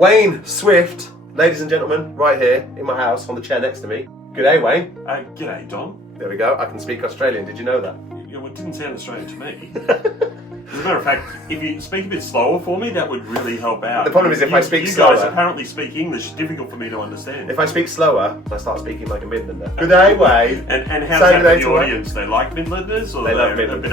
Wayne Swift, ladies and gentlemen, right here in my house on the chair next to me. Good day, Wayne. G'day, Don. There we go. I can speak Australian. Did you know that? Well, it didn't sound Australian to me. As a matter of fact, if you speak a bit slower for me, that would really help out. The problem is if I speak slower... You guys apparently speak English. It's difficult for me to understand. If I speak slower, I start speaking like a Midlander. Good day, Wayne. And how's that for the audience? They like Midlanders or they love they're Midlanders. A bit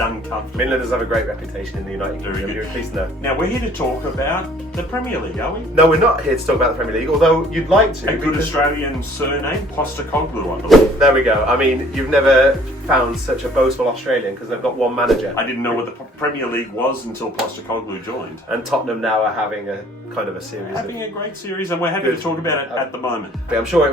uncomfortable? Midlanders have a great reputation in the United Kingdom. You're pleased to know. Now, we're here to talk about the Premier League, are we? No, we're not here to talk about the Premier League, although you'd like to. A good Australian surname, Postecoglou, I believe. There we go. I mean, you've never found such a boastful Australian because they've got one manager. I didn't know what the Premier League was until Postecoglou joined. And Tottenham now are having a kind of a series. Having a great series, and we're happy to talk about it at the moment. But I'm sure it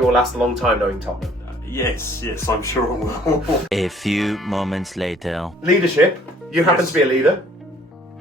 will last a long time knowing Tottenham. Yes, I'm sure it will. A few moments later. Leadership. You happen to be a leader.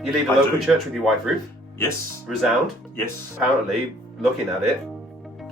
You lead a I local do. church with your wife Ruth. Yes. Resound. Yes. Apparently, looking at it,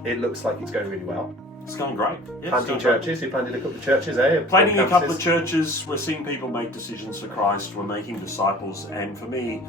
it looks like it's going really well. It's going great. Yeah, Planting churches. You planted a couple of churches, eh? Planting a couple of churches. We're seeing people make decisions for Christ. We're making disciples, and for me,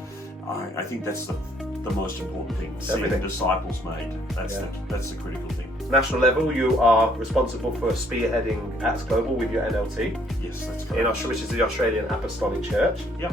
I think that's the most important thing. Seeing disciples made. That's the critical thing. National level, you are responsible for spearheading Acts Global with your NLT. Yes, that's correct. Which is the Australian Apostolic Church. Yep.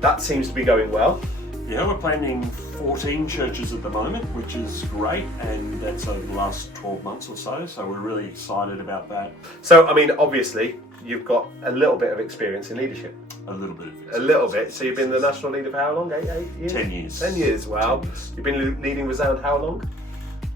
That seems to be going well. Yeah, we're planning 14 churches at the moment, which is great, and that's over the last 12 months or so we're really excited about that. So, I mean, obviously, you've got a little bit of experience in leadership. A little bit. A little bit. So you've been the national leader for how long? 8 years? 10 years. 10 years, wow. 10 years. You've been leading Resound how long?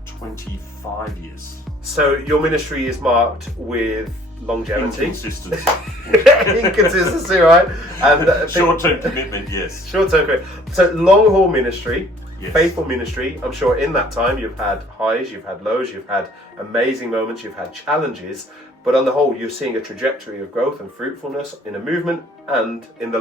25 years. So your ministry is marked with longevity. Inconsistency. Inconsistency, right? And short-term commitment, yes. Short-term commitment. So long-haul ministry, yes. Faithful ministry. I'm sure in that time you've had highs, you've had lows, you've had amazing moments, you've had challenges. But on the whole, you're seeing a trajectory of growth and fruitfulness in a movement and in the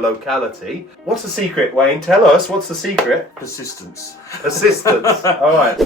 locality. What's the secret, Wayne? Tell us, what's the secret? Persistence. Persistence. All right.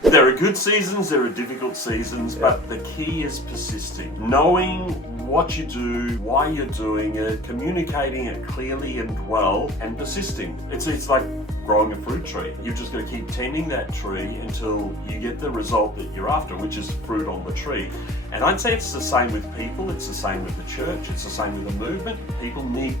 There are good seasons, there are difficult seasons, but the key is persisting. Knowing what you do, why you're doing it, communicating it clearly and well, and persisting. It's like growing a fruit tree. You've just got to keep tending that tree until you get the result that you're after, which is fruit on the tree. And I'd say it's the same with people, it's the same with the church, it's the same with the movement. People need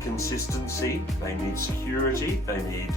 consistency, they need security, they need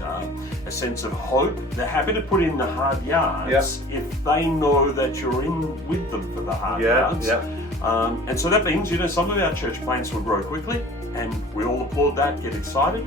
a sense of hope. They're happy to put in the hard yards if they know that you're in with them for the hard yards. And so that means, some of our church plants will grow quickly, and we all applaud that, get excited.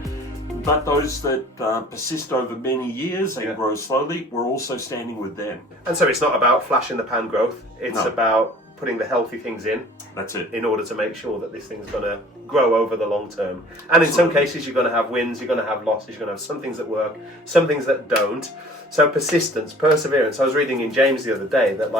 But those that persist over many years and grow slowly, we're also standing with them. And so it's not about flash in the pan growth, it's about putting the healthy things in. That's it. In order to make sure that this thing's going to grow over the long term. And in some cases, you're going to have wins, you're going to have losses, you're going to have some things that work, some things that don't. So persistence, perseverance. I was reading in James the other day that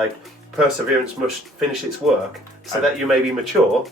perseverance must finish its work so that you may be mature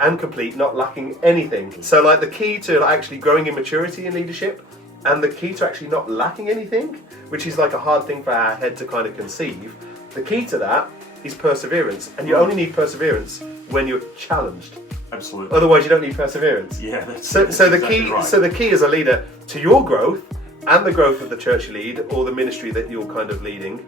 and complete, not lacking anything. So the key to actually growing in maturity in leadership and the key to actually not lacking anything, which is a hard thing for our head to kind of conceive, the key to that is perseverance. And you only need perseverance when you're challenged. Absolutely. Otherwise you don't need perseverance. Yeah, that's so the exactly key right. So the key as a leader to your growth and the growth of the church you lead or the ministry that you're kind of leading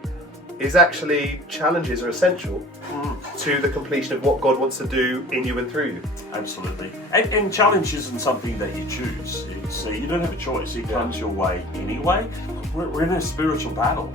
is actually challenges are essential to the completion of what God wants to do in you and through you. Absolutely. And challenge isn't something that you choose. You don't have a choice. It comes your way anyway. We're in a spiritual battle.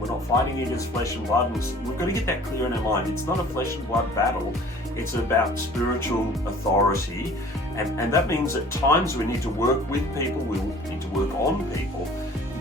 We're not fighting against flesh and blood. We've got to get that clear in our mind. It's not a flesh and blood battle. It's about spiritual authority. And that means at times we need to work with people. We need to work on people.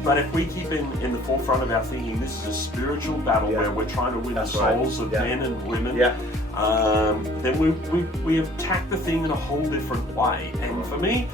But if we keep in the forefront of our thinking, this is a spiritual battle where we're trying to win the souls of men and women, then we attack the thing in a whole different way. And for me,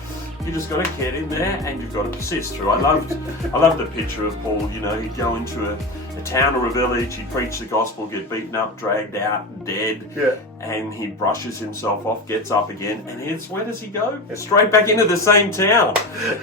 you just got to get in there and you've got to persist through. I love the picture of Paul. He'd go into a town or a village, he'd preach the gospel, get beaten up, dragged out, dead, and he brushes himself off, gets up again, and where does he go? Straight back into the same town.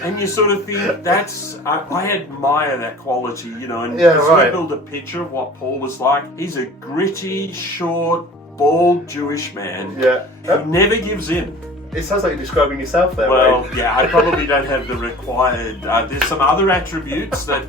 And you sort of think I admire that quality, and sort of build a picture of what Paul was like. He's a gritty, short, bald Jewish man who never gives in. It sounds like you're describing yourself there, Well, Wayne. yeah, I probably don't have the required. There's some other attributes that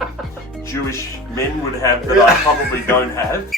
Jewish men would have that I probably don't have.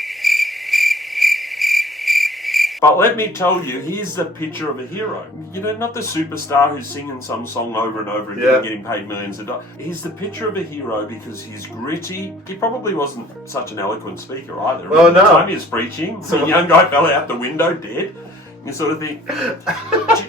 But let me tell you, here's the picture of a hero. You know, not the superstar who's singing some song over and over again, getting paid millions of dollars. He's the picture of a hero because he's gritty. He probably wasn't such an eloquent speaker either. Well, no. The time he was preaching, the young guy fell out the window dead. You sort of think,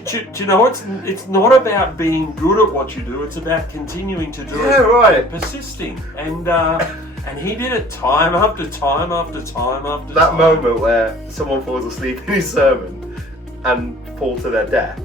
do you know, it's not about being good at what you do, it's about continuing to do it. Right. Persisting. And he did it time after time after time after That time. moment where someone falls asleep in his sermon and fall to their death.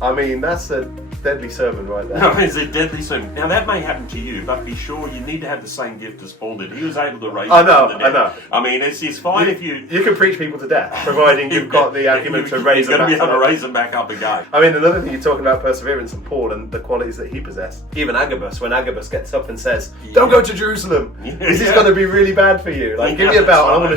I mean, that's a deadly sermon right there. No, it's a deadly sin. Now that may happen to you, but be sure you need to have the same gift as Paul did. He was able to raise I know, from the dead. I know. I mean, it's fine if you... You can preach people to death, providing you've got the argument to raise them You're going back to be able to up. raise them back up again. I mean, another thing, you're talking about perseverance and Paul and the qualities that he possessed. Even Agabus, when Agabus gets up and says, don't go to Jerusalem, this is going to be really bad for you. Like, give me a belt and I'm going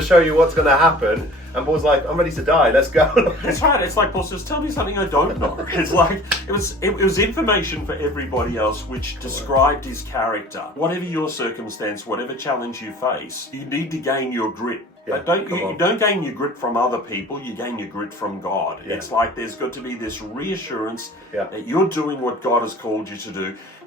to show you what's going to happen. And Paul's like, I'm ready to die, let's go. That's right. It's like Paul says, tell me something I don't know. It's like, it was information for everybody else which described his character. Whatever your circumstance, whatever challenge you face, you need to gain your grit. Yeah, But you don't gain your grit from other people, you gain your grit from God. Yeah. It's like there's got to be this reassurance Yeah. that you're doing what God has called you to do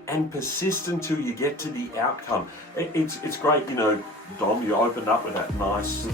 and persist until you get to the outcome. It's great, you know, Dom, you opened up with that nice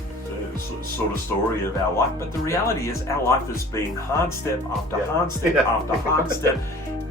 sort of story of our life, but the reality is our life has been hard step after hard step after hard step.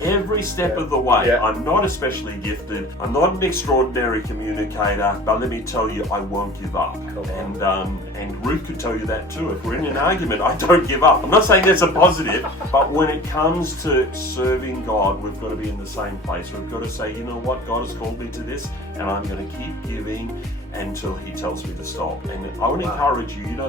Every step of the way. I'm not especially gifted. I'm not an extraordinary communicator, but let me tell you, I won't give up. And Ruth could tell you that too. If we're in an argument, I don't give up. I'm not saying that's a positive, but when it comes to serving God, we've got to be in the same place. We've got to say, you know what, God has called me to this, and I'm going to keep giving until He tells me to stop. And I would encourage you, you know,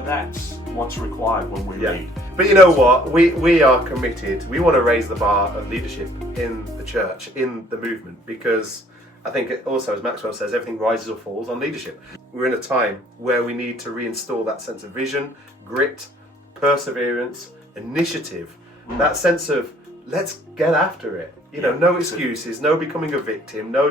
that's what's required when we lead. But you know what? We are committed. We want to raise the bar of leadership in the church, in the movement, because I think it also, as Maxwell says, everything rises or falls on leadership. We're in a time where we need to reinstall that sense of vision, grit, perseverance, initiative, that sense of let's get after it. You know, no excuses, no becoming a victim, no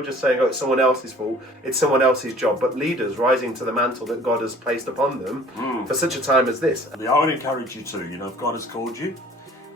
just saying, oh, it's someone else's fault, it's someone else's job, but leaders rising to the mantle that God has placed upon them for such a time as this. I would encourage you to, you know, if God has called you,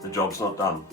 the job's not done.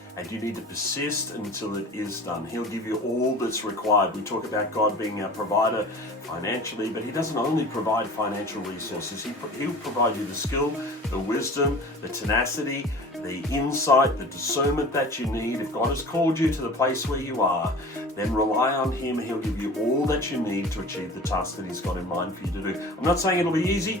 And you need to persist until it is done. He'll give you all that's required. We talk about God being our provider financially, but He doesn't only provide financial resources. He'll provide you the skill, the wisdom, the tenacity, the insight, the discernment that you need. If God has called you to the place where you are, then rely on Him. He'll give you all that you need to achieve the task that He's got in mind for you to do. I'm not saying it'll be easy.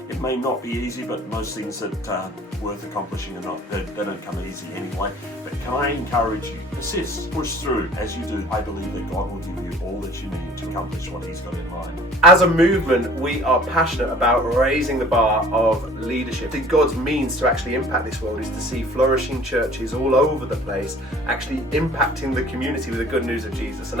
It may not be easy, but most things that are worth accomplishing are not. They don't come easy anyway. But can I encourage you, persist, push through. As you do, I believe that God will give you all that you need to accomplish what He's got in mind. As a movement, we are passionate about raising the bar of leadership. I think God's means to actually impact this world is to see flourishing churches all over the place, actually impacting the community with the good news of Jesus. And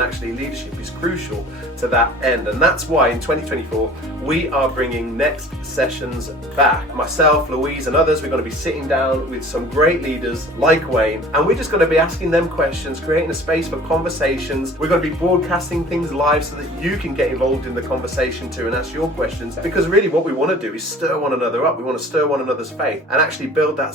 actually leadership is crucial to that end. And that's why in 2024, we are bringing next sessions back. Myself, Louise and others, we're going to be sitting down with some great leaders like Wayne, and we're just going to be asking them questions, creating a space for conversations. We're going to be broadcasting things live so that you can get involved in the conversation too and ask your questions, because really what we want to do is stir one another up. We want to stir one another's faith and actually build that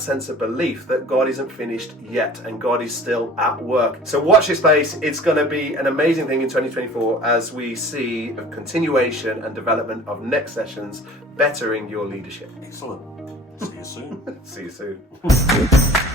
sense of belief that God isn't finished yet and God is still at work. So watch this space. It's going to be an amazing thing in 2024 as we see a continuation and development of next sessions bettering your leadership. Excellent. See you soon. See you soon.